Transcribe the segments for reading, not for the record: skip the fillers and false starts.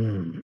うん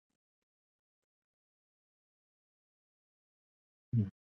うん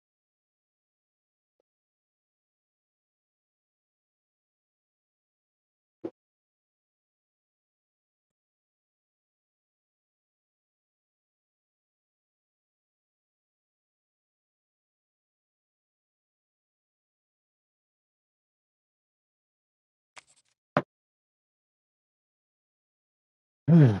うん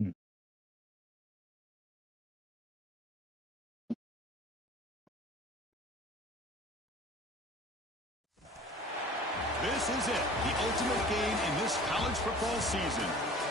うん This is it, the ultimate game in this college football season.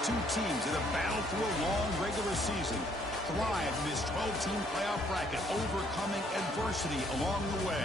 Two teams that have battled through a long regular season, thrived in this 12-team playoff bracket, overcoming adversity along the way.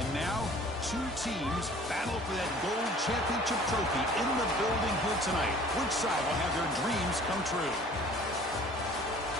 And now, two teams battle for that gold championship trophy in the building here tonight. Which side will have their dreams come true?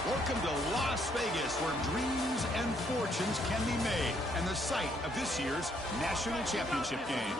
Welcome to Las Vegas, where dreams and fortunes can be made, and the site of this year's national championship game.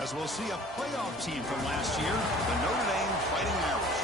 As we'll see a playoff team from last year, the Notre Dame Fighting Irish,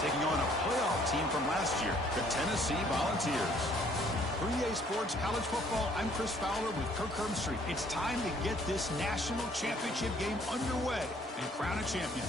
taking on a playoff team from last year, the Tennessee Volunteers. For EA Sports College Football, I'm Chris Fowler with Kirk Herbstreit. It's time to get this national championship game underway and crown a champion.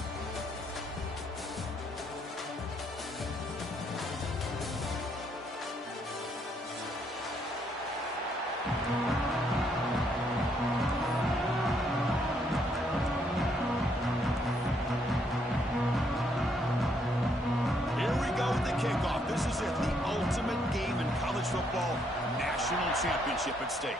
Kickoff. This is it, the ultimate game in college football, national championship at stake.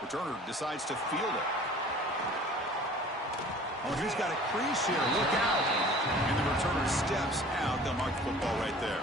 Returner decides to field it. Oh, he's got a crease here. Look out. And the returner steps out. They'll mark the football right there.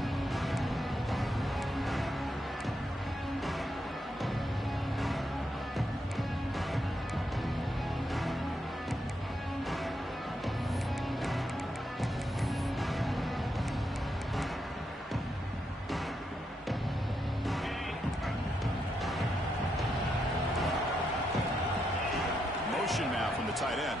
tight end.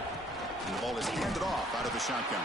And the ball is handed off out of the shotgun.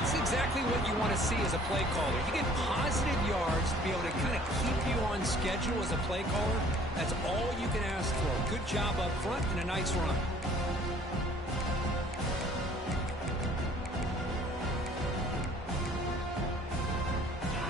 It's exactly what you want to see as a play caller. You get positive yards to be able to kind of keep you on schedule as a play caller. That's all you can ask for. Good job up front and a nice run.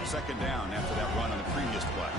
Second down after that run on the previous play.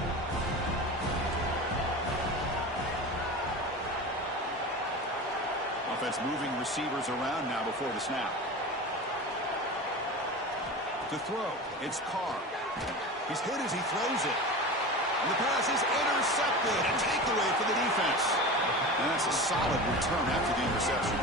Offense moving receivers around now before the snap. To throw, it's Carr. He's hit as he throws it. And the pass is intercepted. A takeaway for the defense. And that's a solid return after the interception.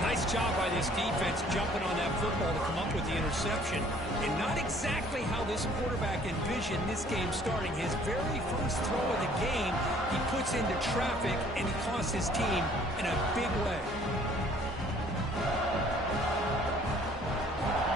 Nice job by this defense jumping on that football to come up with the interception. And not exactly how this quarterback envisioned this game starting. His very first throw of the game, he puts into traffic, and he costs his team in a big way.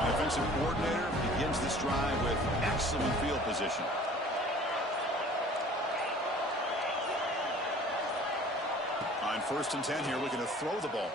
Defensive coordinator begins this drive with excellent field position. On 1st and 10 here, looking to throw the ball.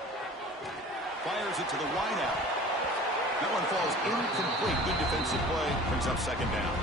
Fires it to the wideout. That one falls incomplete. Good defensive play. Brings up second down.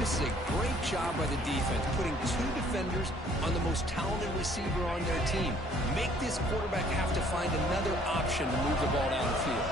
This is a great job by the defense, putting two defenders on the most talented receiver on their team. Make this quarterback have to find another option to move the ball down the field.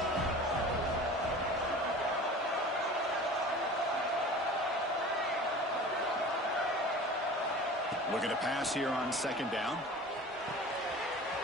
Looking to pass here on second down.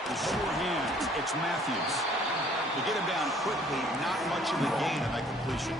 The sure hands. It's Matthews. To get him down quickly, not much of a gain on that completion.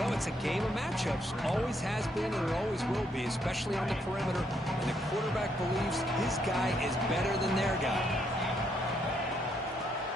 Well, it's a game of matchups. Always has been and it always will be, especially on the perimeter. And the quarterback believes his guy is better than their guy.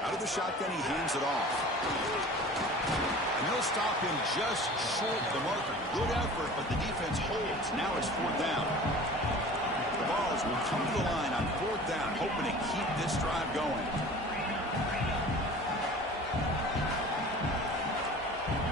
Out of the shotgun, he hands it off. And he'll stop him just short of the marker. Good effort, but the defense holds. Now it's 4th down. The Vols will come to the line on 4th down, hoping to keep this drive going.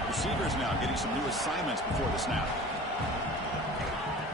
Receivers now getting some new assignments before the snap.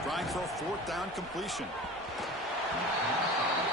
Trying for a 4th down completion.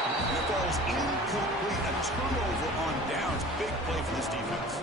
And it falls incomplete. A turnover on downs. Big play for this defense.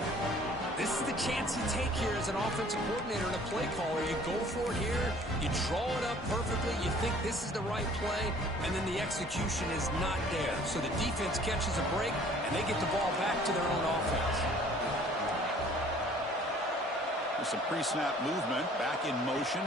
This is the chance you take here as an offensive coordinator and a play caller. You go for it here. You draw it up perfectly. You think this is the right play, and then the execution is not there. So the defense catches a break, and they get the ball back to their own offense. There's some pre-snap movement. Back in motion.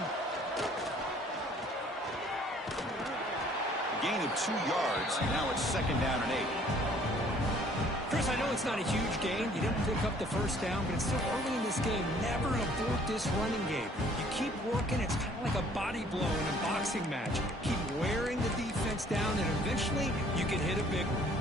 A gain of 2 yards. Now it's 2nd down and 8. Chris, I know it's not a huge gain. You didn't pick up the first down, but it's still early in this game. Never abort this running game. You keep working. It's kind of like a body blow in a boxing match. Keep wearing the defense down, and eventually you can hit a big one.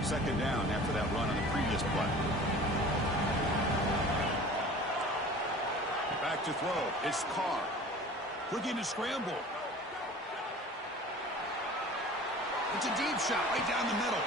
2nd down after that run on the previous play. Back to throw. It's Carr. Looking to scramble. It's a deep shot right down the middle.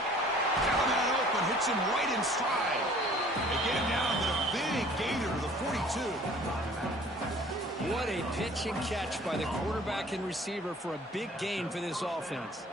Down and open. Hits him right in stride. They get him down to the big gainer to the 42. What a pitch and catch by the quarterback and receiver for a big gain for this offense.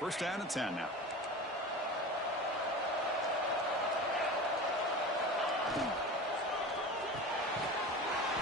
First down and 10 now.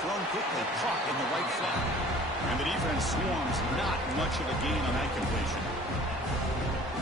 Thrown quickly, caught in the right flat. And the defense swarms. Not much of a gain on that completion.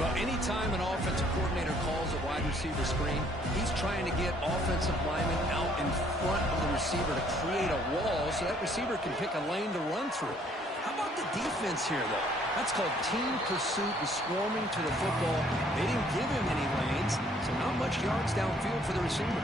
Well, anytime an offensive coordinator calls a wide receiver screen, he's trying to get offensive linemen out in front of the receiver to create a wall so that receiver can pick a lane to run through. How about the defense here, though? That's called team pursuit and swarming to the football. They didn't give him any lanes, so not much yards downfield for the receiver.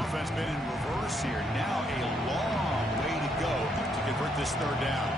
Offense been in reverse here. Now a long way to go to convert this 3rd down.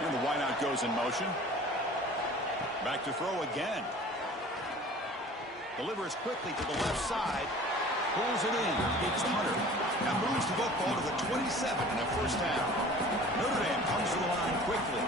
And the wideout goes in motion. Back to throw again. Delivers quickly to the left side. Pulls it in. It's Hunter. Now moves the football to the 27 in the first half. Notre Dame comes to the line quickly.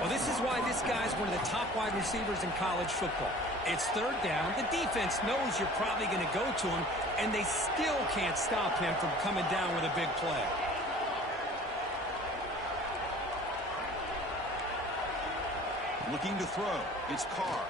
Well, this is why this guy's one of the top wide receivers in college football. It's third down. The defense knows you're probably going to go to him, and they still can't stop him from coming down with a big play. Looking to throw. It's Carr.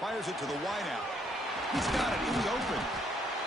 Fires it to the wideout. He's got it in the open.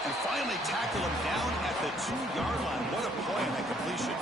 And finally tackle him down at the 2-yard line. What a play on that completion.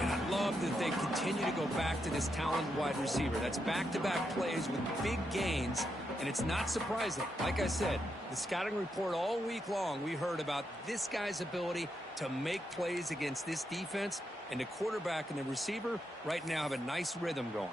And I love that they continue to go back to this talented wide receiver. That's back-to-back plays with big gains, and it's not surprising. Like I said, the scouting report all week long, we heard about this guy's ability to make plays against this defense, and the quarterback and the receiver right now have a nice rhythm going.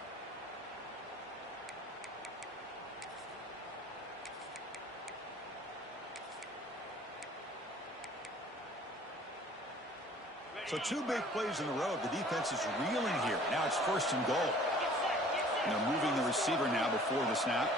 So 2 big plays in a row. The defense is reeling here. Now it's 1st and goal. And they're moving the receiver now before the snap.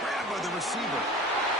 Grab by the receiver.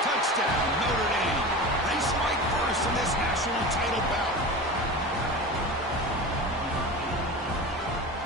Touchdown, Notre Dame. They strike first in this national title bout.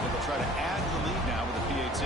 They'll try to add to the lead now with the PAT.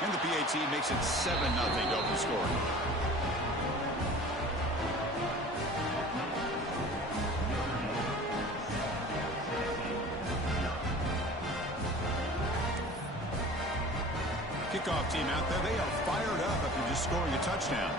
And the PAT makes it 7-0 open score. Kickoff team out there. They are fired up after just scoring a touchdown.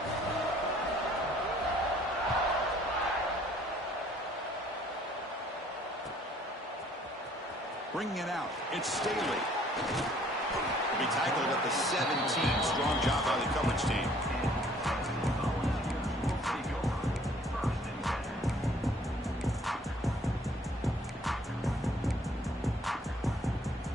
Bringing it out. It's Staley. He'll be tackled at the 17. Strong job by the coverage team.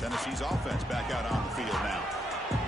Tennessee's offense back out on the field now.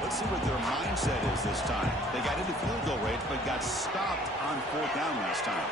Let's see what their mindset is this time. They got into field goal range, but got stopped on 4th down last time.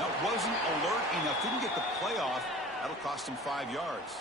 That wasn't alert enough. Didn't get the play off. That'll cost him 5 yards.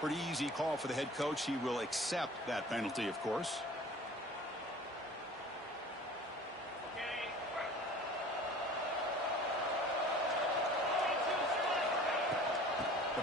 Pretty easy call for the head coach. He will accept that penalty, of course.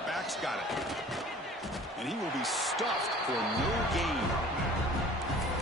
Back's got it. And he will be stuffed for no gain.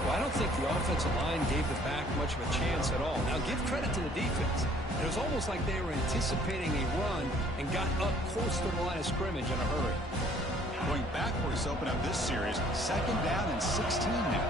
Well, I don't think the offensive line gave the back much of a chance at all. Now, give credit to the defense. It was almost like they were anticipating a run and got up close to the line of scrimmage in a hurry. Going backwards to open up this series. 2nd down and 16 now.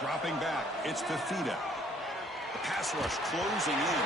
Dropping back. It's Fafita. The pass rush closing in.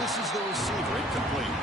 Misses the receiver. Incomplete.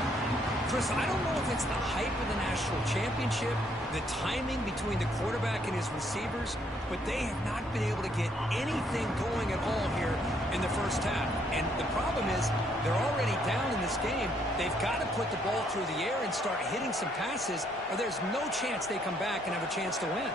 Chris, I don't know if it's the hype of the national championship, the timing between the quarterback and his receivers, but they have not been able to get anything going at all here in the first half. And the problem is they're already down in this game. They've got to put the ball through the air and start hitting some passes, or there's no chance they come back and have a chance to win.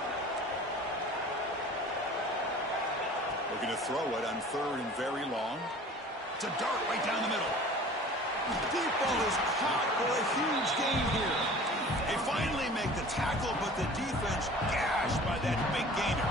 Looking to throw it on 3rd and very long. It's a dart right down the middle. Deep ball is caught for a huge gain here. They finally make the tackle, but the defense gashed by that big gainer.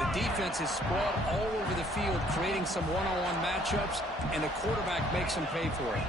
The defense is spread all over the field, creating some one-on-one matchups, and the quarterback makes them pay for it.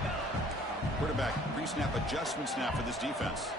Quarterback pre-snap adjustments now for this defense.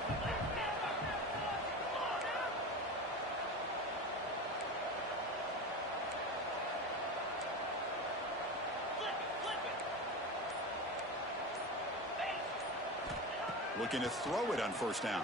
Looking to throw it on 1st down.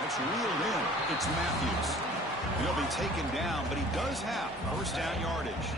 That's reeled in. It's Matthews. He'll be taken down, but he does have 1st down yardage.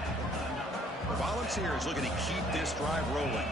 The Volunteers looking to keep this drive rolling.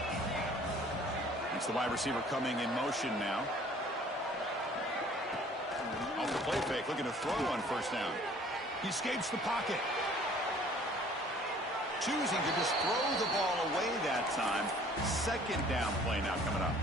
It's the wide receiver coming in motion now. Off the play fake, looking to throw on 1st down. He escapes the pocket. Choosing to just throw the ball away that time. 2nd down play now coming up.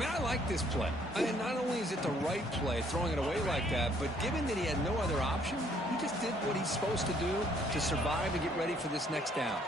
Man, I like this play. And not only is it the right play, throwing it away like that, but given that he had no other option, he just did what he's supposed to do to survive and get ready for this next down.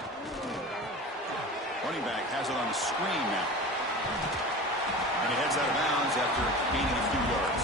Running back has it on the screen now. And he heads out of bounds after gaining a few yards.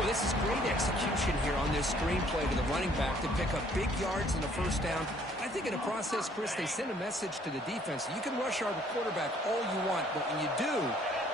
Well, this is great execution here on this screen play to the running back to pick up big yards in the first down. I think in the process, Chris, they send a message to the defense. You can rush our quarterback all you want, but when you do,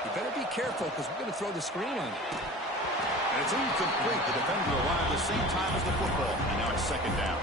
you better be careful because we're going to throw the screen on you. And it's incomplete. The defender arrived at the same time as the football. And now it's second down.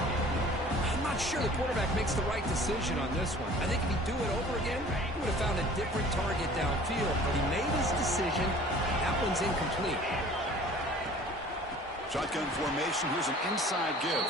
I'm not sure the quarterback makes the right decision on this one. I think if he'd do it over again, he would have found a different target downfield. But he made his decision. That one's incomplete. Shotgun formation. Here's an inside give.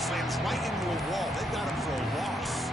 Slams right into a wall. They got him for a loss.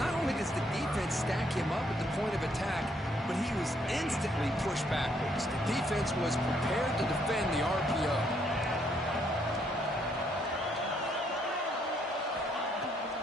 Not only does the defense stack him up at the point of attack, but he was instantly pushed backwards. The defense was prepared to defend the RPO.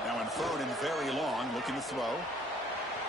Now in third and very long, looking to throw.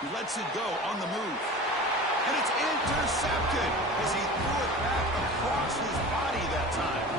He lets it go on the move. And it's intercepted as he threw it back across his body that time.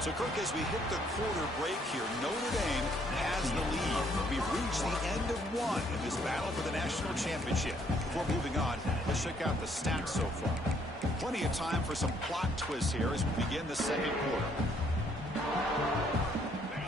So, Kirk, as we hit the quarter break here, Notre Dame has the lead. We've reached the end of one in this battle for the national championship. Before moving on, let's check out the stats so far. Plenty of time for some plot twists here as we begin the second quarter.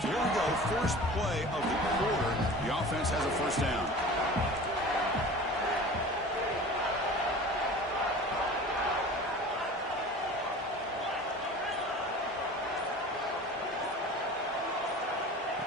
So here we go, first play of the quarter. The offense has a first down.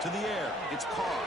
To the air, it's Carr.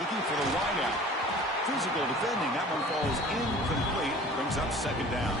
Looking for the wideout. Physical defending, that one falls incomplete. Brings up second down.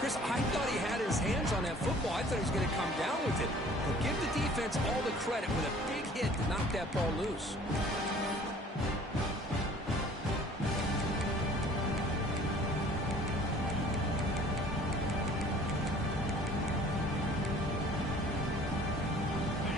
Chris, I thought he had his hands on that football. I thought he was going to come down with it. But give the defense all the credit with a big hit to knock that ball loose.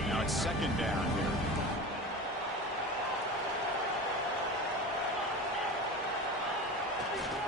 Now it's second down here.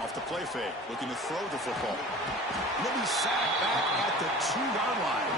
Off the play fake, looking to throw the football. He'll be sacked back at the 2-yard line.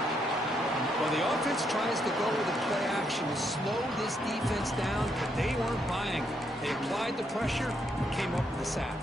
Well, the offense tries to go with a play action to slow this defense down, but they weren't buying. They applied the pressure and came up with a sack.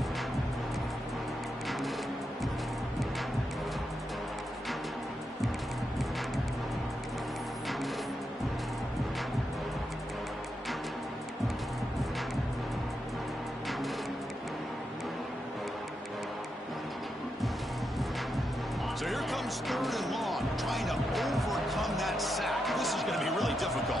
So here comes third and long, trying to overcome that sack. This is going to be really difficult.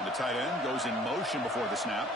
And the tight end goes in motion before the snap.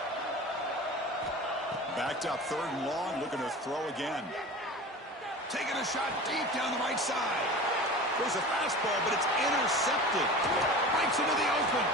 Backed up third and long, looking to throw again. Taking a shot deep down the right side. There's a fastball, but it's intercepted. Breaks into the open.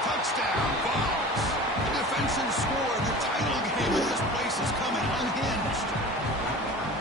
Touchdown, Vols. The defensive score, the title game of this place is coming unhinged.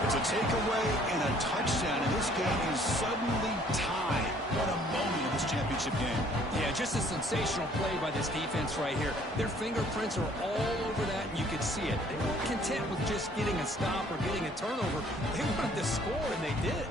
It's a takeaway and a touchdown, and this game is suddenly tied. What a moment in this championship game. Yeah, just a sensational play by this defense right here. Their fingerprints are all over that, and you can see it. They weren't content with just getting a stop or getting a turnover. They wanted to score, and they did.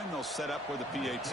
And they'll set up for the PAT.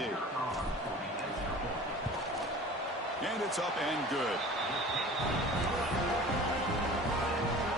And it's up and good.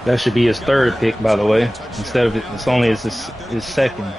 That should be his third pick, by the way. Instead of it's only his second.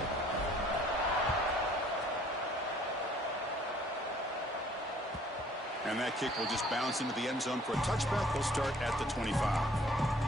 And that kick will just bounce into the end zone for a touchback. They'll start at the 25.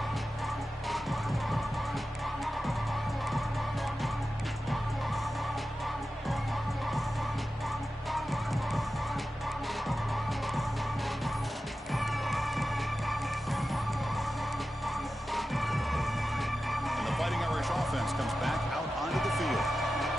Comes back out onto the field.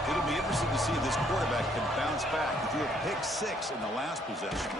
It'll be interesting to see if this quarterback can bounce back. He threw a pick 6 in the last possession.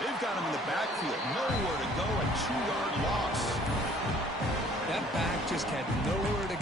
They've got him in the backfield. Nowhere to go, a 2-yard loss. That back just had nowhere to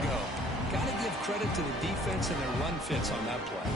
credit to the defense and their run fits on that play.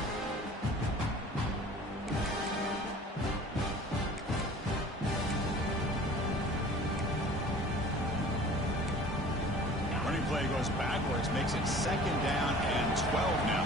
Running play goes backwards, makes it 2nd down and 12 now.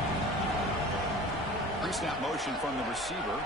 Pre-snap motion from the receiver.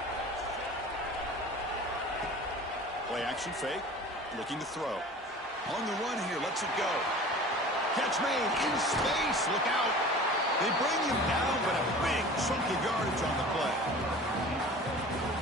Play action fake, looking to throw. On the run here, lets it go. Catch made in space, look out. They bring him down, but a big chunk of yardage on the play.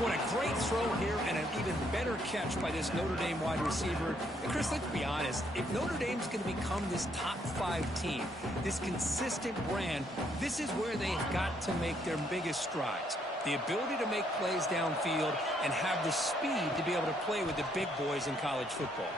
What a great throw here and an even better catch by this Notre Dame wide receiver. And Chris, let's be honest, if Notre Dame's going to become this top 5 team, this consistent brand, this is where they've got to make their biggest strides. The ability to make plays downfield and have the speed to be able to play with the big boys in college football.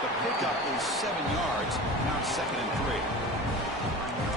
The pickup is 7 yards, now 2nd and 3.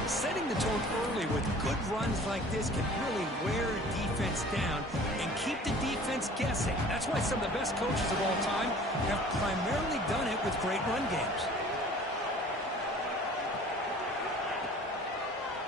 Setting the tone early with good runs like this can really wear defense down and keep the defense guessing. That's why some of the best coaches of all time have primarily done it with great run games.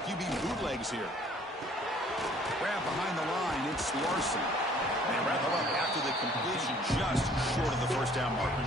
QB bootlegs here. Grab behind the line, it's Larson. They wrap it up after the completion, just short of the 1st down marker.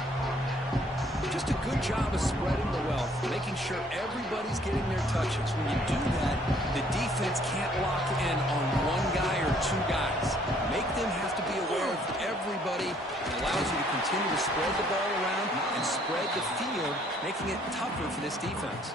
Just a good job of spreading the wealth, making sure everybody's getting their touches. When you do that, the defense can't lock in on one guy or 2 guys. Make them have to be aware of everybody. It allows you to continue to spread the ball around and spread the field, making it tougher for this defense.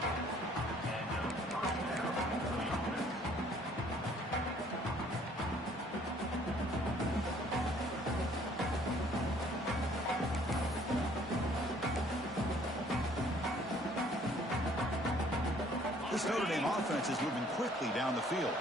This Notre Dame offense is moving quickly down the field.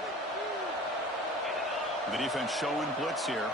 The defense showing blitz here.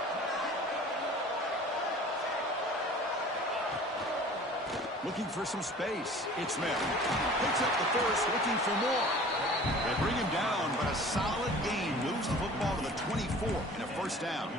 Looking for some space. It's Smith. Picks up the first, looking for more. They bring him down, but a solid gain moves the football to the 24 and a 1st down.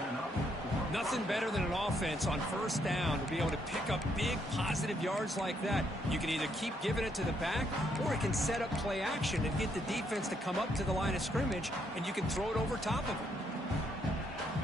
Nothing better than an offense on 1st down to be able to pick up big positive yards like that. You can either keep giving it to the back, or it can set up play action and get the defense to come up to the line of scrimmage, and you can throw it over top of them.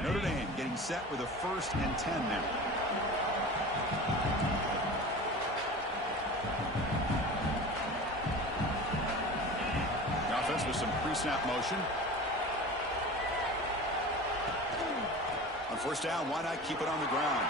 Notre Dame getting set with a 1st and 10 now. The offense with some pre-snap motion. On 1st down, why not keep it on the ground?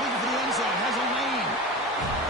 Looking for the end zone, has a lane.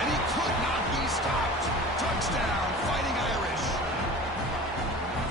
And he could not be stopped. Touchdown, Fighting Irish.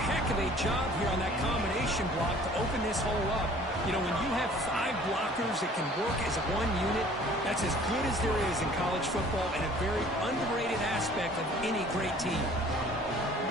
Heck of a job here on that combination block to open this hole up. You know, when you have 5 blockers that can work as one unit, that's as good as there is in college football and a very underrated aspect of any great team.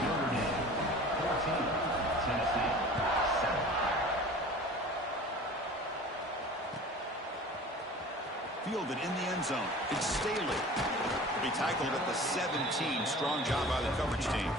Notre Dame, 14, Tennessee, 7. Fielded in the end zone. It's Staley. To be tackled at the 17. Strong job by the coverage team.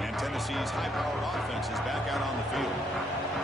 And Tennessee's high-powered offense is back out on the field.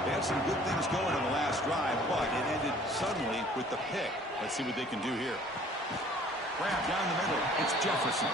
They had some good things going in the last drive, but it ended suddenly with the pick. Let's see what they can do here. Grab down the middle. It's Jefferson.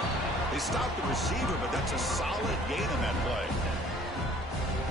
They stopped the receiver, but that's a solid gain on that play.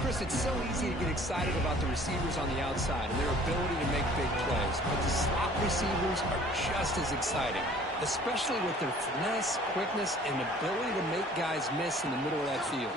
Chris, it's so easy to get excited about the receivers on the outside and their ability to make big plays, but the slot receivers are just as exciting, especially with their finesse, quickness, and ability to make guys miss in the middle of that field.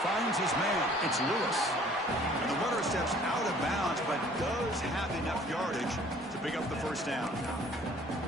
Finds his man. It's Lewis. And the runner steps out of bounds, but does have enough yardage to pick up the 1st down.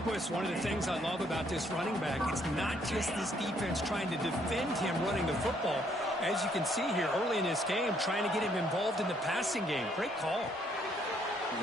Chris, one of the things I love about this running back, it's not just this defense trying to defend him running the football. As you can see here early in this game, trying to get him involved in the passing game. Great call.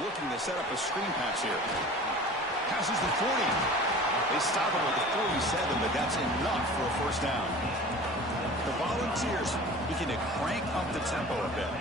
Looking to set up a screen pass here. Passes the 40. They stop him at the 47, but that's enough for a 1st down. The Volunteers looking to crank up the tempo a bit.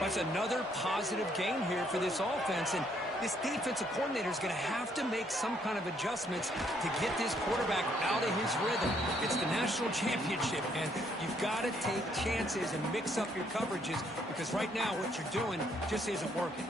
That's another positive game here for this offense, and this defensive coordinator is going to have to make some kind of adjustments to get this quarterback out of his rhythm. It's the national championship, and you've got to take chances and mix up your coverages, because right now what you're doing just isn't working.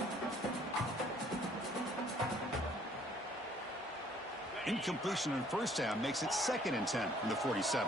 Incompletion on first down makes it 2nd and 10 from the 47.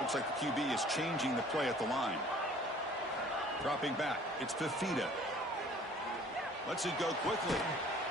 Looks like the QB is changing the play at the line. Dropping back, it's Fafita. Lets it go quickly.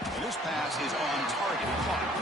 And this pass is on target. Caught.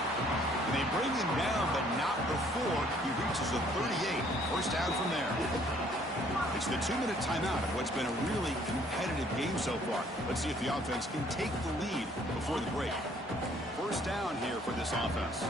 And they bring him down, but not before he reaches the 38. First down from there. It's the 2-minute timeout of what's been a really competitive game so far. Let's see if the offense can take the lead before the break. First down here for this offense.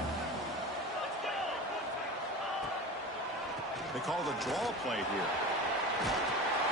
They call the draw play here.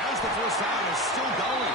As the first down is still going.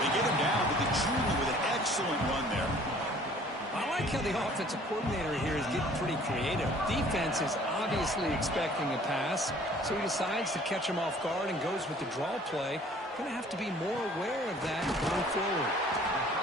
They get him down to the junior with an excellent run there. I like how the offensive coordinator here is getting pretty creative. Defense is obviously expecting a pass, so he decides to catch him off guard and goes with the draw play. Going to have to be more aware of that going forward.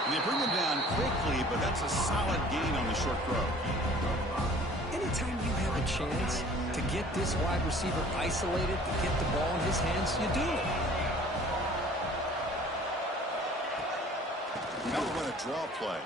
And they bring him down quickly, but that's a solid gain on the short throw. Anytime you have a chance to get this wide receiver isolated, to get the ball in his hands, you do it. Now we're going to draw play.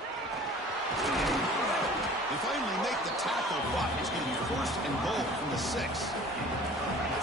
They finally make the tackle, but it's going to be 1st and goal from the 6.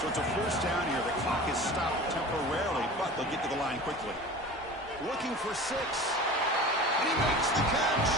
So it's a first down here. The clock is stopped temporarily, but they'll get to the line quickly. Looking for 6. And he makes the catch.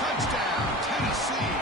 Touchdown, Tennessee.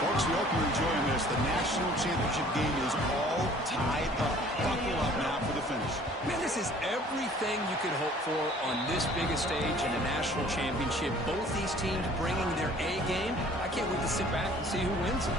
Folks, we hope you're enjoying this. The national championship game is all tied up. Buckle up now for the finish. Man, this is everything you could hope for on this biggest stage in a national championship. Both these teams bringing their A game. I can't wait to sit back and see who wins it.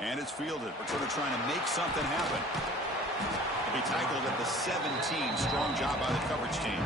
And it's fielded. Returner trying to make something happen. He'll be tackled at the 17. Strong job by the coverage team.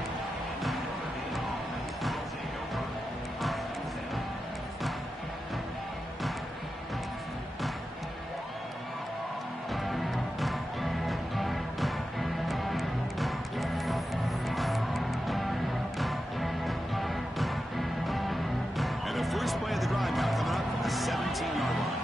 And the first play of the drive now coming up from the 17-yard line.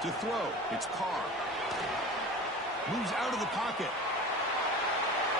To throw, it's Carr. Moves out of the pocket.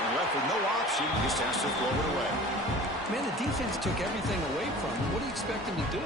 And left with no option, just has to throw it away. Man, the defense took everything away from him. What do you expect him to do?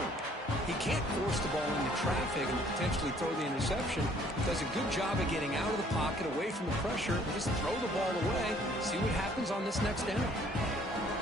He can't force the ball into traffic and potentially throw the interception. Does a good job of getting out of the pocket, away from the pressure, and just throw the ball away. See what happens on this next down.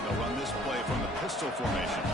They'll run this play from the pistol formation.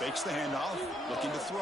Fakes the handoff, looking to throw.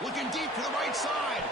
Looking deep to the right side.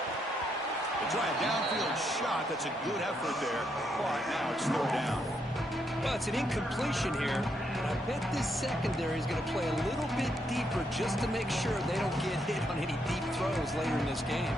They try a downfield shot. That's a good effort there. But now it's 3rd down. Well, it's an incompletion here. And I bet this secondary is going to play a little bit deeper just to make sure they don't get hit on any deep throws later in this game.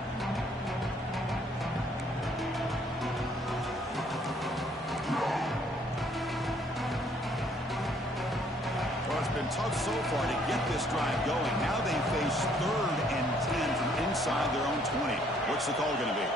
Been tough so far to get this drive going. Now they face 3rd and 10 from inside their own 20. What's the call going to be?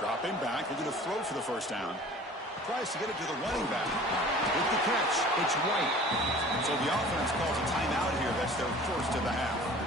Dropping back, looking to throw for the first down. Tries to get it to the running back. With the catch, it's White. So the offense calls a timeout here. That's their first of the half.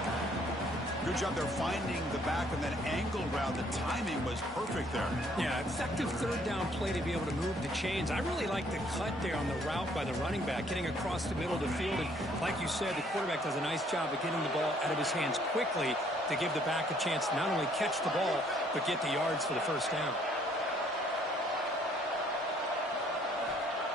Good job there finding the back and that angle route. The timing was perfect there. Yeah, effective 3rd down play to be able to move the chains. I really like the cut there on the route by the running back, getting across the middle of the field. And like you said, the quarterback does a nice job of getting the ball out of his hands quickly to give the back a chance to not only catch the ball, but get the yards for the first down.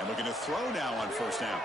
And looking to throw now on first down.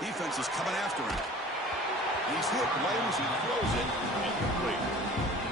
Defense is coming after him. He's hit right as he throws it, incomplete.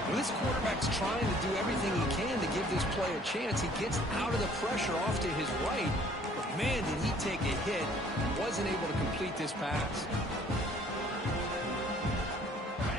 Well, this quarterback's trying to do everything he can to give this play a chance. He gets out of the pressure off to his right, but man, did he take a hit and wasn't able to complete this pass.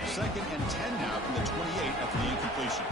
2nd and 10 now from the 28 after the incompletion.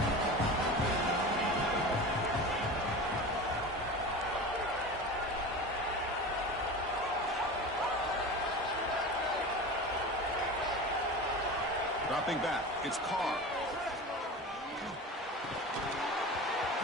Dropping back, it's Carr.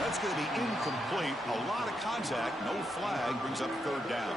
That's going to be incomplete. A lot of contact. No flag. Brings up third down.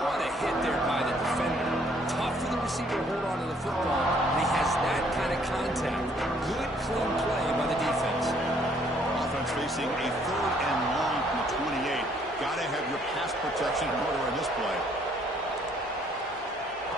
What a hit there by the defender. Tough for the receiver to hold on to the football. And he has that kind of contact. Good, clean play by the defense. Offense facing a third and long from the 28. Got to have your pass protection in order in this play.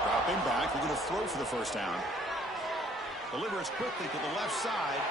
Dropping back. We're going to throw for the first down. Delivers quickly to the left side.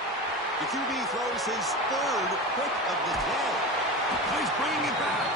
The QB throws his third pick of the day. He's bringing it back.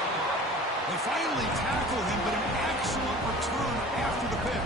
They finally tackle him, but an excellent return after the pick.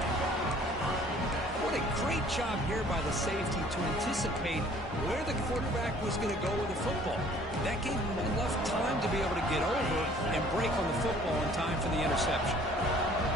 What a great job here by the safety to anticipate where the quarterback was going to go with the football. That gave him enough time to be able to get over and break on the football in time for the interception.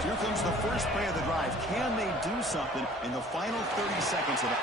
Here comes the first play of the drive. Can they do something in the final 30 seconds of it?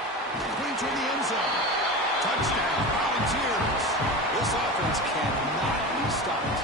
Going to the end zone. Touchdown, Volunteers. This offense cannot be stopped.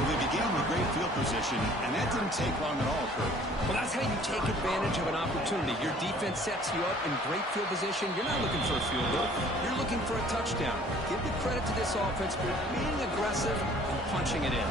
Well, they began with great field position, and that didn't take long at all, Kurt. Well, that's how you take advantage of an opportunity. Your defense sets you up in great field position. You're not looking for a field goal. You're looking for a touchdown. Give the credit to this offense for being aggressive and punching it in.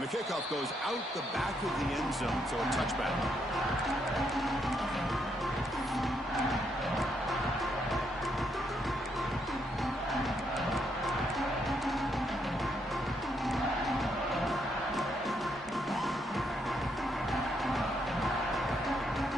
The kickoff goes out the back of the end zone, so a touchback.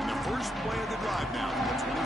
And the first play of the drive now from the 25.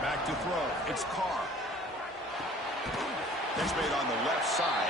Back to throw. It's Carr. That's made on the left side.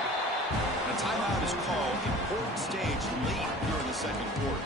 And a timeout is called. Important stage late here in the second quarter.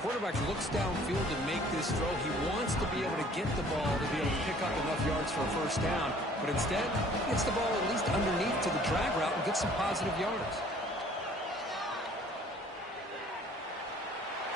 Quarterback looks downfield to make this throw. He wants to be able to get the ball to be able to pick up enough yards for a first down. But instead, he gets the ball at least underneath to the drag route and gets some positive yards.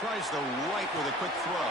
Tries the right with a quick throw.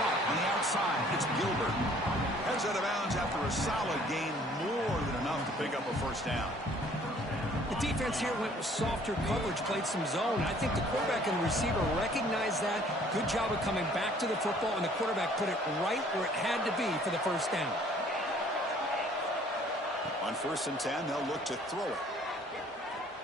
Caught on the outside. It's Gilbert. Heads out of bounds after a solid gain, more than enough to pick up a first down. The defense here went with softer coverage, played some zone. I think the quarterback and the receiver recognized that. Good job of coming back to the football, and the quarterback put it right where it had to be for the first down. On 1st and 10, they'll look to throw it.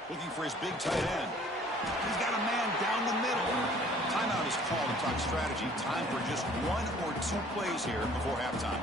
Looking for his big tight end. He's got a man down the middle. Timeout is called to talk strategy. Time for just 1 or 2 plays here before halftime.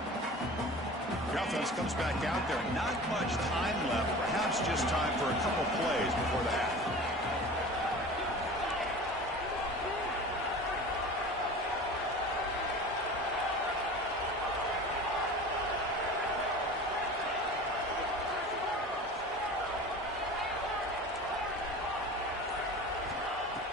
The offense comes back out there. Not much time left. Perhaps just time for a couple plays before the half.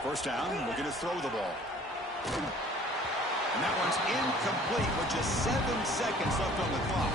First down, looking to throw the ball. And that one's incomplete with just 7 seconds left on the clock.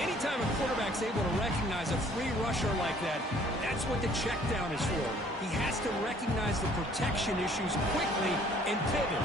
Anytime a quarterback's able to recognize a free rusher like that, that's what the check down is for. He has to recognize the protection issues quickly and pivot.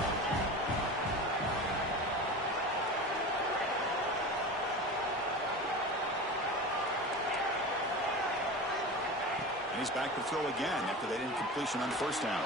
And he's back to throw again after that incompletion on first down.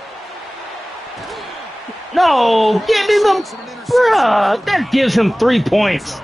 No, give me the, bruh, that gives him 3 points.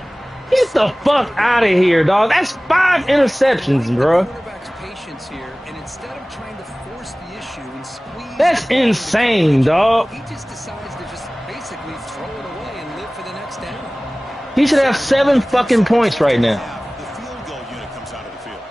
Get the fuck out of here, dog. That's 5 interceptions, bruh. Quarterback's patience here, and instead of trying to force the issue and squeeze, That's insane, dog. he just decides to just basically throw it away and live for the next down. He should have 7 fucking points right now. The field goal unit comes out of the field.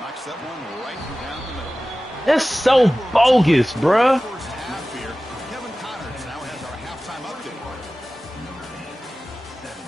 Knocks that one right down the middle. That's so bogus, bruh. First half here. Kevin Connors now has our halftime update.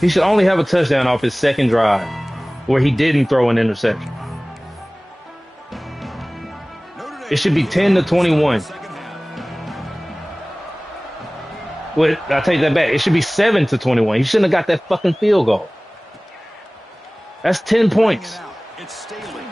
He should only have a touchdown off his second drive where he didn't throw an interception. It should be 10-21. Well, I take that back. It should be 7-21. He shouldn't have got that fucking field goal. That's 10 points. It's Staley.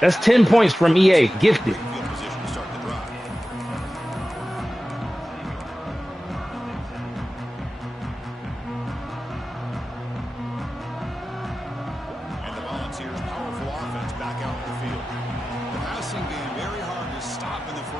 That's 10 points from EA. Gifted. Field position to start the drive.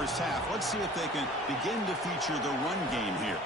first half. Let's see if they can begin to feature the run game here.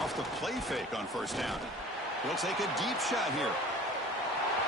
Off the play fake on first down. He'll take a deep shot here.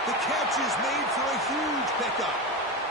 The catch is made for a huge pickup.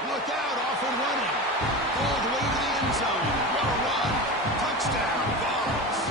Look out, off and running. All the way to the end zone. What a run. Touchdown, Vols.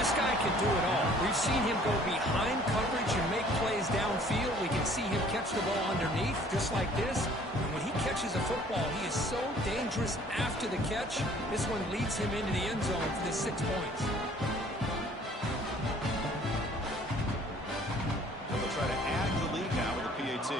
This guy can do it all. We've seen him go behind coverage and make plays downfield. We can see him catch the ball underneath, just like this. And when he catches a football, he is so dangerous after the catch. This one leads him into the end zone for the 6 points. They'll try to add to the lead now with a PAT.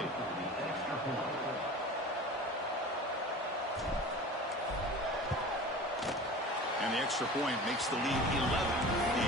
And the extra point makes the lead 11,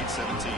58-17.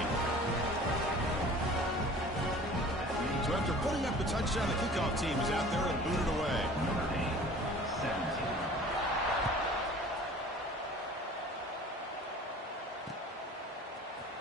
So after putting up the touchdown, the kickoff team is out there and booted away.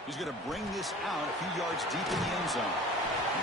He's going to bring this out a few yards deep in the end zone.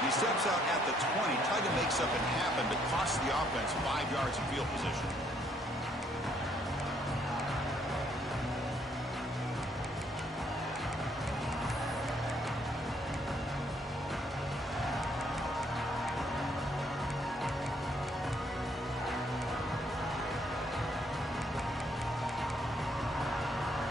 He steps out at the 20, tried to make something happen, but cost the offense 5 yards of field position.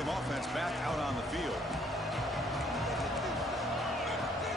Offense back out on the field.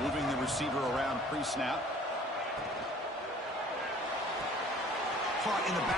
Moving the receiver around pre-snap.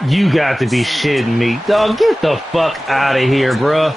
You got to be shitting me. Dog, get the fuck out of here, bruh.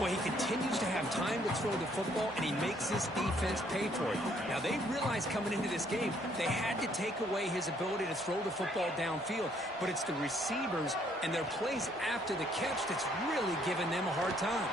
Well, he continues to have time to throw the football, and he makes his defense pay for it. Now, they realized coming into this game, they had to take away his ability to throw the football downfield, but it's the receivers and their plays after the catch that's really giving them a hard time.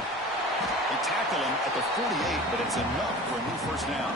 They tackle him at the 48, but it's enough for a new first down.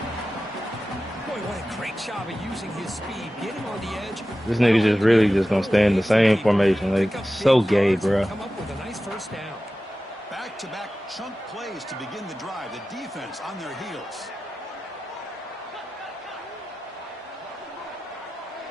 Boy, what a great job of using his speed. Get him on the edge. This nigga just really just gonna stay in the same formation. Like, so gay, bro. Come up with a nice first down. Back-to-back chunk plays to begin the drive. The defense on their heels.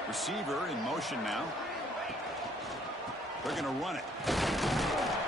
Receiver in motion now. They're going to run it.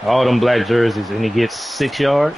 All them black jerseys, and he gets 6 yards.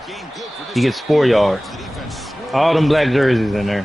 He gets 4 yards. All them black jerseys in there.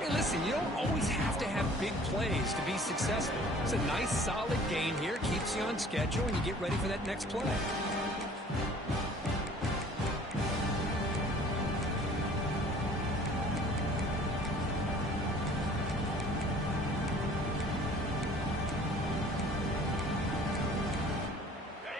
Hey, listen, you don't always have to have big plays to be successful. It's a nice, solid gain here. Keeps you on schedule, and you get ready for that next play.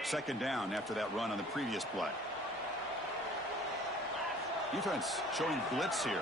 Second down after that run on the previous play. Defense showing blitz here.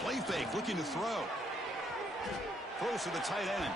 Play fake, looking to throw. Throws to the tight end.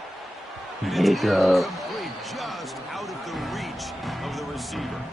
And it's incomplete, just out of the reach of the receiver.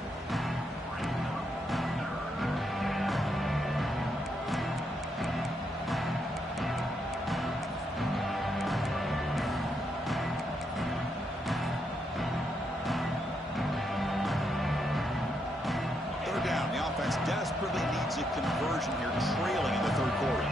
Desperately needs a conversion here, trailing in the third quarter.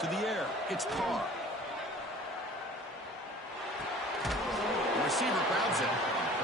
To the air, it's Carr. The receiver grabs it.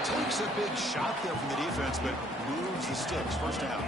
Takes a big shot there from the defense, but moves the sticks. First down.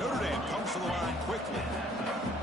Notre Dame comes to the line quickly.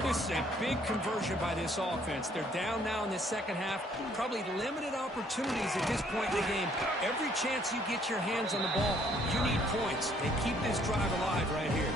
This is a big conversion by this offense. They're down now in the second half. Probably limited opportunities at this point in the game. Every chance you get your hands on the ball, you need points. And keep this drive alive right here.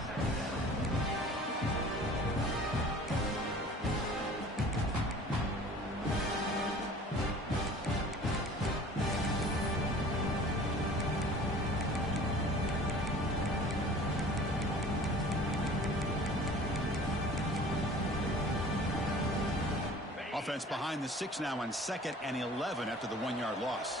Offense behind the 6 now on 2nd and 11 after the 1-yard loss.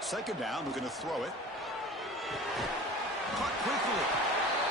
Second down, we're going to throw it. Caught quickly.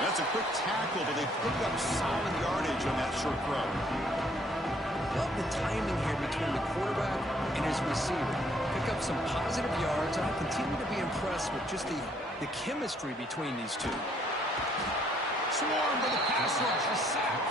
That's a quick tackle, but they pick up solid yardage on that short throw. Love the timing here between the quarterback and his receiver. up some positive yards, and I'll continue to be impressed with just the chemistry between these two. Swarmed with the pass rush, a sack.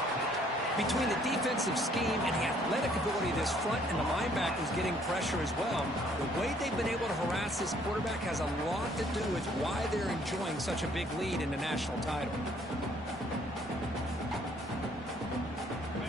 Between the defensive scheme and the athletic ability of this front and the linebackers getting pressure as well, the way they've been able to harass this quarterback has a lot to do with why they're enjoying such a big lead in the national title.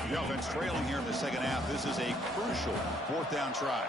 The offense trailing here in the second half. This is a crucial fourth down try.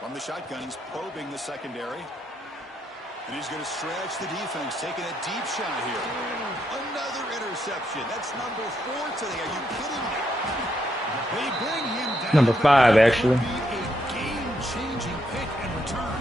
From the shotgun, he's probing the secondary. And he's going to stretch the defense, taking a deep shot here. Another interception. That's number 4 today. Are you kidding me? They bring him down. Number 5, actually. A game-changing pick and return.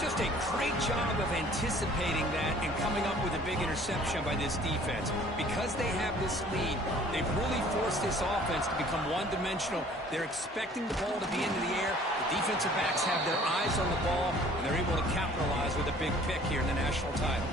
Just a great job of anticipating that and coming up with a big interception by this defense. Because they have this lead, they've really forced this offense to become one-dimensional. They're expecting the ball to be into the air. The defensive backs have their eyes on the ball, and they're able to capitalize with a big pick here in the national title.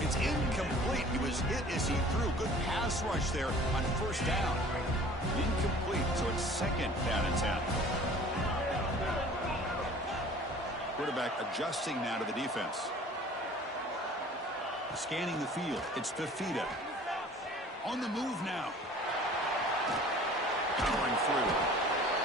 It's incomplete. He was hit as he threw. Good pass rush there on first down. Incomplete, so it's second down and 10. Quarterback adjusting now to the defense. Scanning the field. It's Fafita. On the move now. Powering through.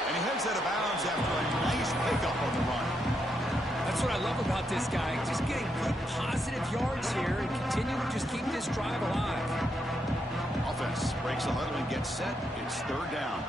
And he heads out of bounds after a nice pickup on the run. That's what I love about this guy. Just getting good positive yards here and continue to just keep this drive alive. Offense breaks the huddle and gets set. It's third down.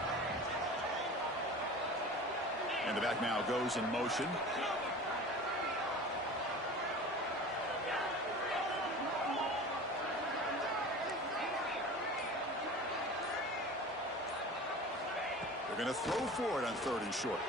And the back now goes in motion. They're going to throw for it on third and short.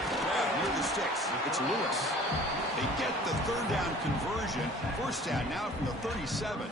Yeah, near the sticks. It's Lewis. They get the third down conversion. First down now from the 37.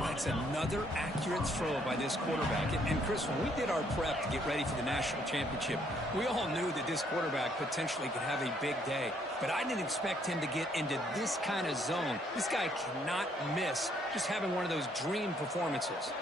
That's another accurate throw by this quarterback. And Chris, when we did our prep to get ready for the national championship, we all knew that this quarterback potentially could have a big day. But I didn't expect him to get into this kind of zone. This guy cannot miss just having one of those dream performances.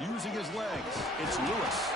Using his legs, it's Lewis.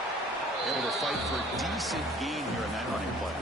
Able to fight for a decent gain here in that running play.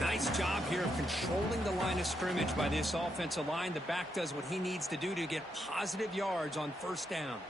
Nice job here of controlling the line of scrimmage by this offensive line. The back does what he needs to do to get positive yards on first down.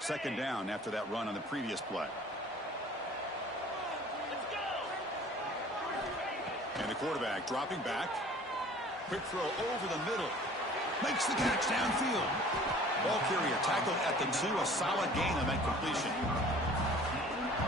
Second down after that run on the previous play. And the quarterback dropping back. Quick throw over the middle. Makes the catch downfield. Ball carrier tackled at the 2. A solid gain on that completion.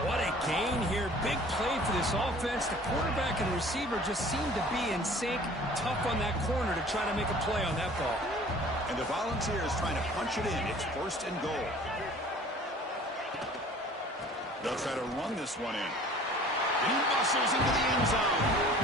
What a gain here. Big play for this offense. The quarterback and the receiver just seem to be in sync. Tough on that corner to try to make a play on that ball. And the Volunteers trying to punch it in. It's first and goal. They'll try to run this one in. He muscles into the end zone.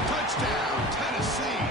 Touchdown, Tennessee.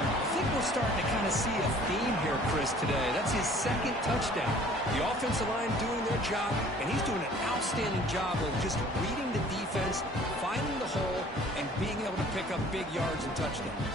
I think we're starting to kind of see a theme here, Chris, today. That's his second touchdown. The offensive line doing their job, and he's doing an outstanding job of just reading the defense, finding the hole, and being able to pick up big yards and touchdowns.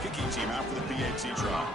Kicking team out for the PAT try.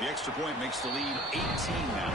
The extra point makes the lead 18 now.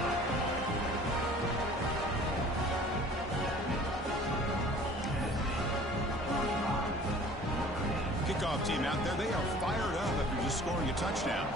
Kickoff team out there. They are fired up after just scoring a touchdown.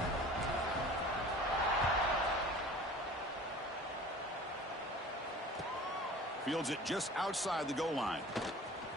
Fields it just outside the goal line.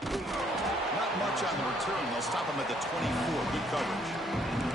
Not much on the return. They'll stop him at the 24. Good coverage.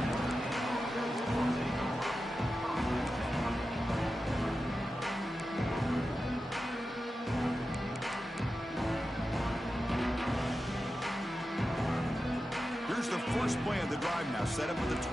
Here's the first play of the drive now, set up at the 24.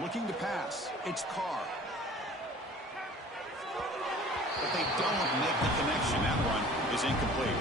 Looking to pass. It's Carr. But they don't make the connection. That one is incomplete.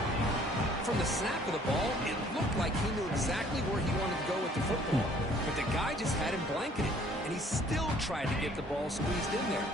From the snap of the ball, it looked like he knew exactly where he wanted to go with the football. But the guy just had him blanketed, and he still tried to get the ball squeezed in there.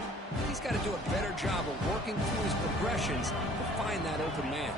He's got to do a better job of working through his progressions to find that open man.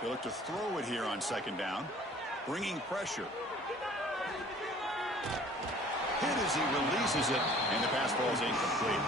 They look to throw it here on second down, bringing pressure. Hit as he releases it, and the pass ball is incomplete.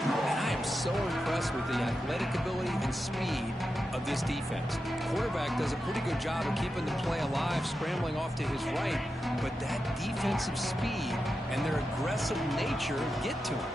And I am so impressed with the athletic ability and speed of this defense. Quarterback does a pretty good job of keeping the play alive, scrambling off to his right, but that defensive speed and their aggressive nature get to him.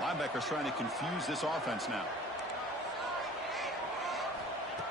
Linebackers trying to confuse this offense now.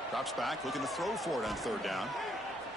Drops back, looking to throw for it on third down.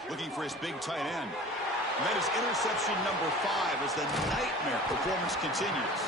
Looking for his big tight end. And that is interception number 5 as the nightmare performance continues.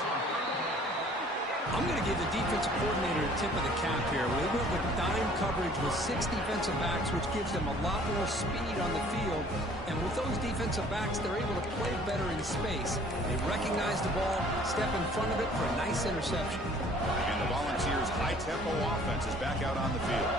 I'm going to give the defensive coordinator a tip of the cap here. They went with dime coverage with 6 defensive backs, which gives them a lot more speed on the field. And with those defensive backs, they're able to play better in space. They recognize the ball, step in front of it for a nice interception. And the Volunteers' high-tempo offense is back out on the field.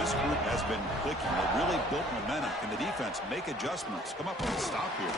This group has been clicking. They really built momentum. Can the defense make adjustments? Come up with a stop here.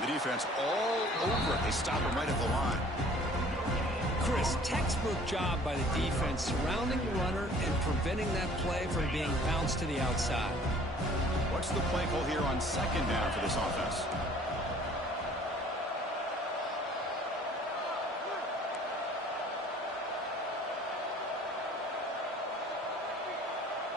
The defense all over it. They stop him right at the line. Chris, textbook job by the defense surrounding the runner and preventing that play from being bounced to the outside. What's the play call here on second down for this offense?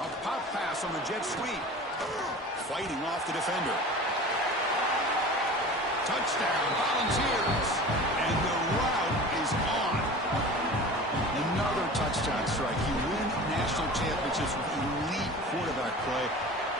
A pop pass on the jet sweep. Fighting off the defender. Touchdown, Volunteers. And the route is on. Another touchdown strike. You win national championships with elite quarterback play.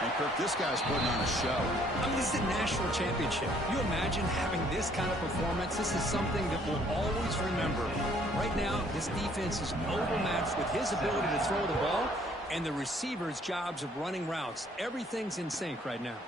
And, Kirk, this guy's putting on a show. I mean, this is a national championship. You imagine having this kind of performance? This is something that we'll always remember. Right now, this defense is overmatched with his ability to throw the ball and the receivers' jobs of running routes. Everything's in sync right now.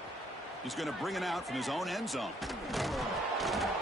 He's going to bring it out from his own end zone.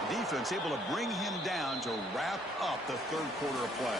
Defense able to bring him down to wrap up the third quarter of play.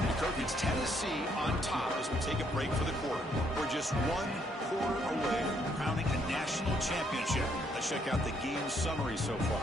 And Kirk, it's Tennessee on top as we take a break for the quarter. We're just 1 quarter away from crowning a national championship. Let's check out the game summary so far.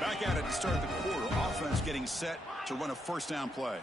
Back at it to start the quarter. Offense getting set to run a first down play.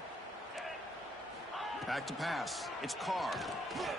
Back to pass. It's Carr.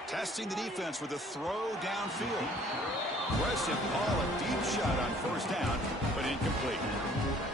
Testing the defense with a throw downfield. Aggressive ball, a deep shot on first down, but incomplete.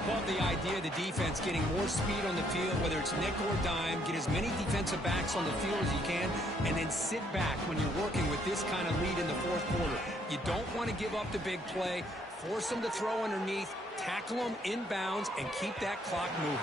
Love the idea of the defense getting more speed on the field, whether it's nickel or dime, get as many defensive backs on the field as you can, and then sit back when you're working with this kind of lead in the fourth quarter. You don't want to give up the big play, force them to throw underneath, tackle them inbounds, and keep that clock moving.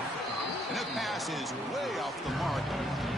And that pass is way off the mark.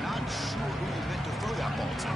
Not sure who he meant to throw that ball to.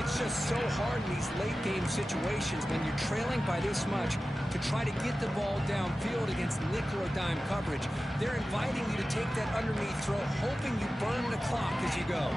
It's just so hard in these late-game situations when you're trailing by this much to try to get the ball downfield against nickel or dime coverage. They're inviting you to take that underneath throw, hoping you burn the clock as you go.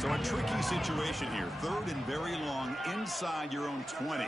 So a tricky situation here. Third and very long inside your own 20.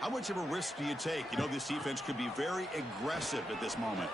How much of a risk do you take? You know this defense could be very aggressive at this moment.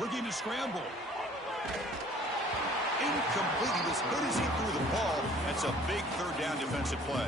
Looking to scramble. Incomplete. He was hit as he threw the ball. That's a big third down defensive play.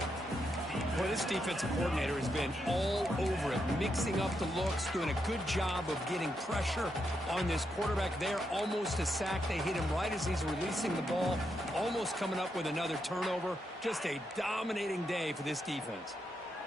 Well, this defensive coordinator has been all over it, mixing up the looks, doing a good job of getting pressure on this quarterback there. Almost a sack. They hit him right as he's releasing the ball, almost coming up with another turnover. Just a dominating day for this defense.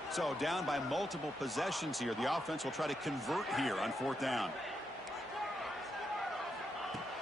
So down by multiple possessions here. The offense will try to convert here on fourth down.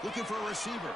Looking for a receiver.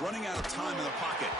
Running out of time in the pocket.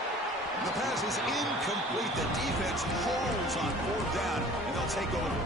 The pass is incomplete. Incomplete. The defense holds on 4th down, and they'll take over.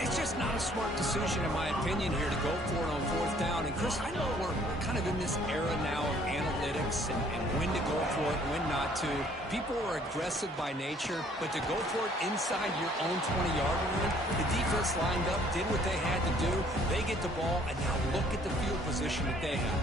It's just not a smart decision, in my opinion, here to go for it on 4th down. And, Chris, I know we're kind of in this era now of analytics and when to go for it, when not to. People are aggressive by nature, but to go for it inside your own 20-yard line, the defense lined up, did what they had to do. They get the ball, and now look at the field position that they have.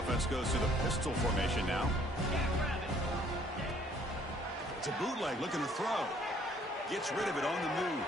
Offense goes to the pistol formation now. It's a bootleg looking to throw. Gets rid of it on the move.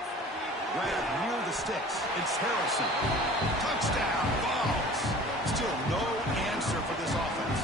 Grab near the sticks. It's Harrison. Touchdown, balls. Still no answer for this offense.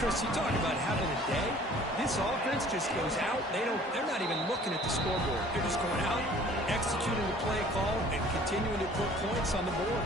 Chris, you talk about having a day. This offense just goes out. They're not even looking at the scoreboard. They're just going out, executing the play call, and continuing to put points on the board.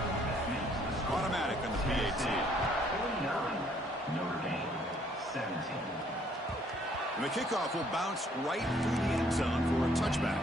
Automatic on the PAT. 49, Notre Dame, 17. And the kickoff will bounce right through the end zone for a touchback.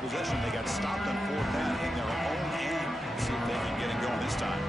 Possession, they got stopped on 4th down in their own end. See if they can get it going this time.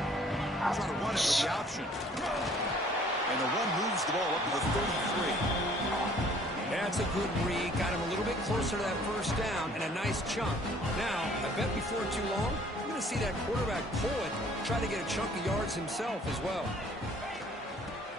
Trying to run it with the option. And the one moves the ball up to the 33. That's a good read. Got him a little bit closer to that 1st down and a nice chunk. Now, I bet before too long, I'm going to see that quarterback pull it, try to get a chunk of yards himself as well.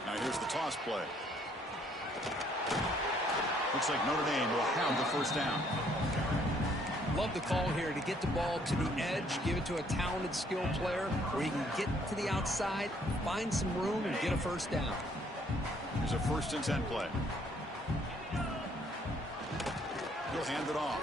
Now here's the toss play. Looks like Notre Dame will have the 1st down. Love the call here to get the ball to the edge, give it to a talented, skilled player where he can get to the outside, find some room, and get a 1st down. Here's a 1st and 10 play. He'll hand it off.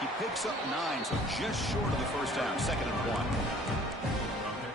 He picks up 9, so just short of the 1st down, 2nd and 1.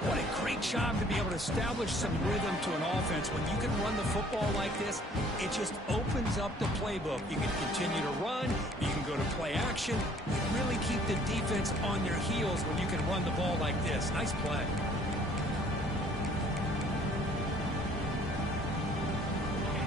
What a great job to be able to establish some rhythm to an offense. When you can run the football like this, it just opens up the playbook. You can continue to run. You can go to play action. You really keep the defense on their heels when you can run the ball like this. Nice play.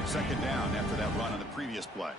Second down after that run on the previous play.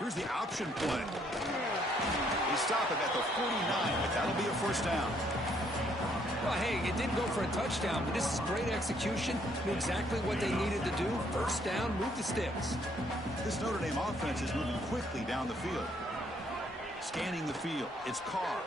Here's the option play. They stop it at the 49, but that'll be a 1st down. Well, hey, it didn't go for a touchdown, but this is great execution. Knew exactly what they needed to do. 1st down, move the sticks. This Notre Dame offense is moving quickly down the field. Scanning the field. It's Carr.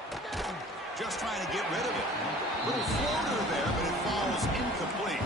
Just trying to get rid of it. Little floater there, but it falls incomplete.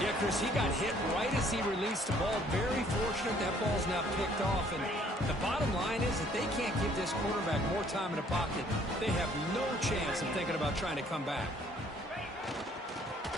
Yeah, Chris, he got hit right as he released the ball. Very fortunate that ball's now picked off. And the bottom line is that they can't give this quarterback more time in the pocket. They have no chance of thinking about trying to come back.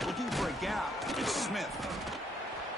Looking for a gap. It's Smith.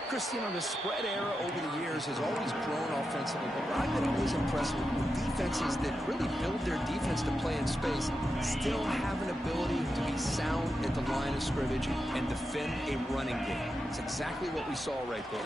Chris, you know, the spread era over the years has always grown offensively, but what I've been always impressed with defenses that really build their defense to play in space still have an ability to be sound at the line of scrimmage and defend a running game. It's exactly what we saw right there.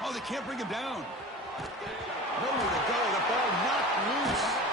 Oh, they can't bring him down. Nowhere to go. The ball knocked loose.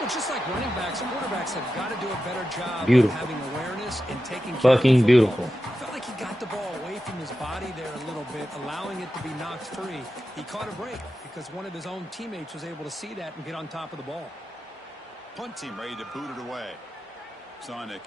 Well, just like running backs, quarterbacks have got to do a better job Beautiful. of having awareness and taking care Fucking of the beautiful. football. Felt like he got the ball away from his body there a little bit, allowing it to be knocked free. He caught a break because one of his own teammates was able to see that and get on top of the ball. Punt team ready to boot it away. Sonic.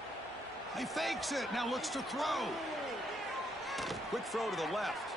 He fakes it. Now looks to throw. Quick throw to the left.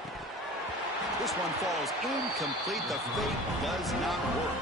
This one falls incomplete. The fake does not work.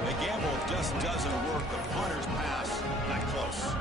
The gamble just doesn't work. The punter's pass, not close.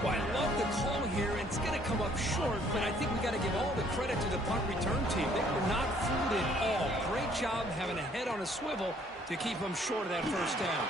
Well, I love the call here, and it's going to come up short, but I think we got to give all the credit to the punt return team. They were not fooled at all. Great job having a head on a swivel to keep them short of that 1st down.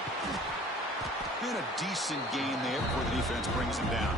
Been a decent game there before the defense brings him down.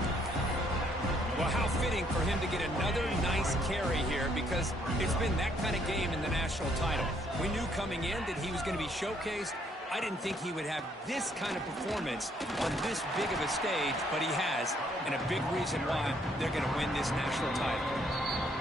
Well, how fitting for him to get another nice carry here, because it's been that kind of game in the national title. We knew coming in that he was going to be showcased. I didn't think he would have this kind of performance on this big of a stage, but he has, and a big reason why they're going to win this national title.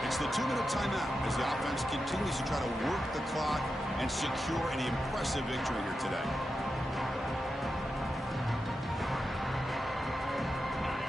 It's the 2-minute timeout as the offense continues to try to work the clock and secure an impressive victory here today.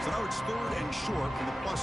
So now it's 3rd and short from the +24.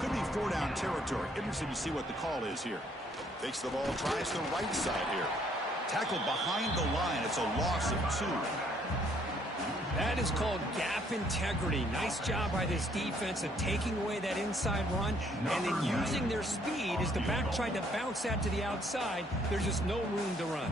Could be 4-down territory. Interesting to see what the call is here. Takes the ball, tries the right side here. Tackled behind the line. It's a loss of 2. That is called gap integrity. Nice job by this defense of taking away that inside run and then using their speed as the back tried to bounce that to the outside. There's just no room to run.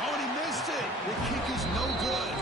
Oh, and he missed it. The kick is no good.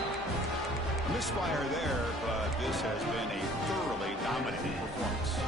Misfire there, but this has been a thoroughly dominating performance.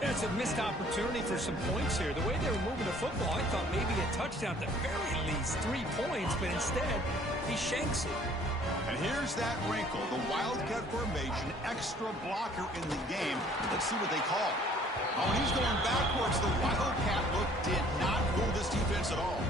That's a missed opportunity for some points here. The way they were moving the football, I thought maybe a touchdown, at the very least 3 points, but instead he shanks it. And here's that wrinkle, the Wildcat formation, extra blocker in the game. Let's see what they call. Oh, and he's going backwards. The Wildcat look did not fool this defense at all.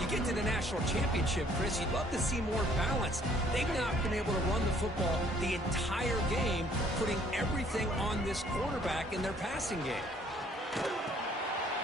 You get to the national championship, Chris, you'd love to see more balance. They've not been able to run the football the entire game, putting everything on this quarterback in their passing game.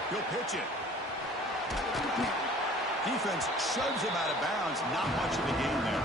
He'll pitch it. Defense shoves him out of bounds. Not much of a game there.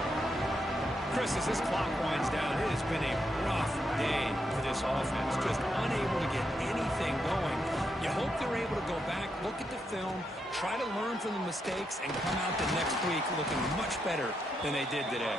Chris, as this clock winds down, it has been a rough day for this offense. Just unable to get anything going. You hope they're able to go back, look at the film, try to learn from the mistakes, and come out the next week looking much better than they did today.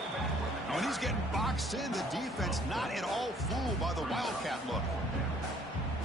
Now, when he's getting boxed in, the defense not at all fooled by the Wildcat look.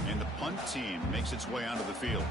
And the punt team makes its way onto the field.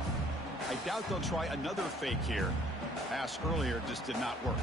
I doubt they'll try another fake here. Pass earlier just did not work.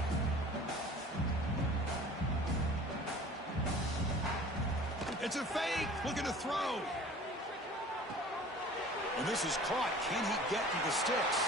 It's a fake. Looking to throw. And this is caught. Can he get to the sticks?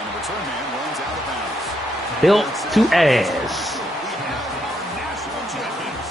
And the return man runs out of bounds. Built to ass. We have our national champions.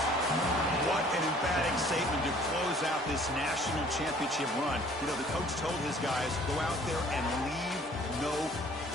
What an emphatic statement to close out this national championship run. You know, the coach told his guys, go out there and leave no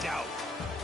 doubt.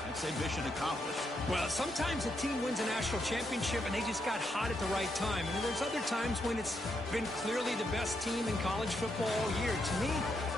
I'd say mission accomplished. Well, sometimes a team wins a national championship and they just got hot at the right time. And there's other times when it's been clearly the best team in college football all year. To me,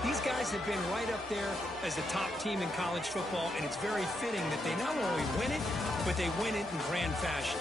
these guys have been right up there as the top team in college football, and it's very fitting that they not only win it, but they win it in grand fashion.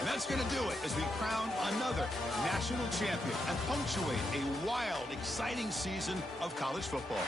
And that's going to do it as we crown another national champion and punctuate a wild, exciting season of college football.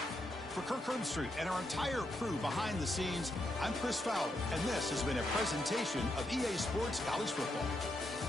For Kirk Herbstreit and our entire crew behind the scenes, I'm Chris Fowler, and this has been a presentation of EA Sports College Football.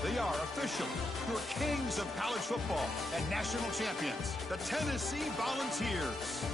They are officially your kings of college football and national champions, the Tennessee Volunteers.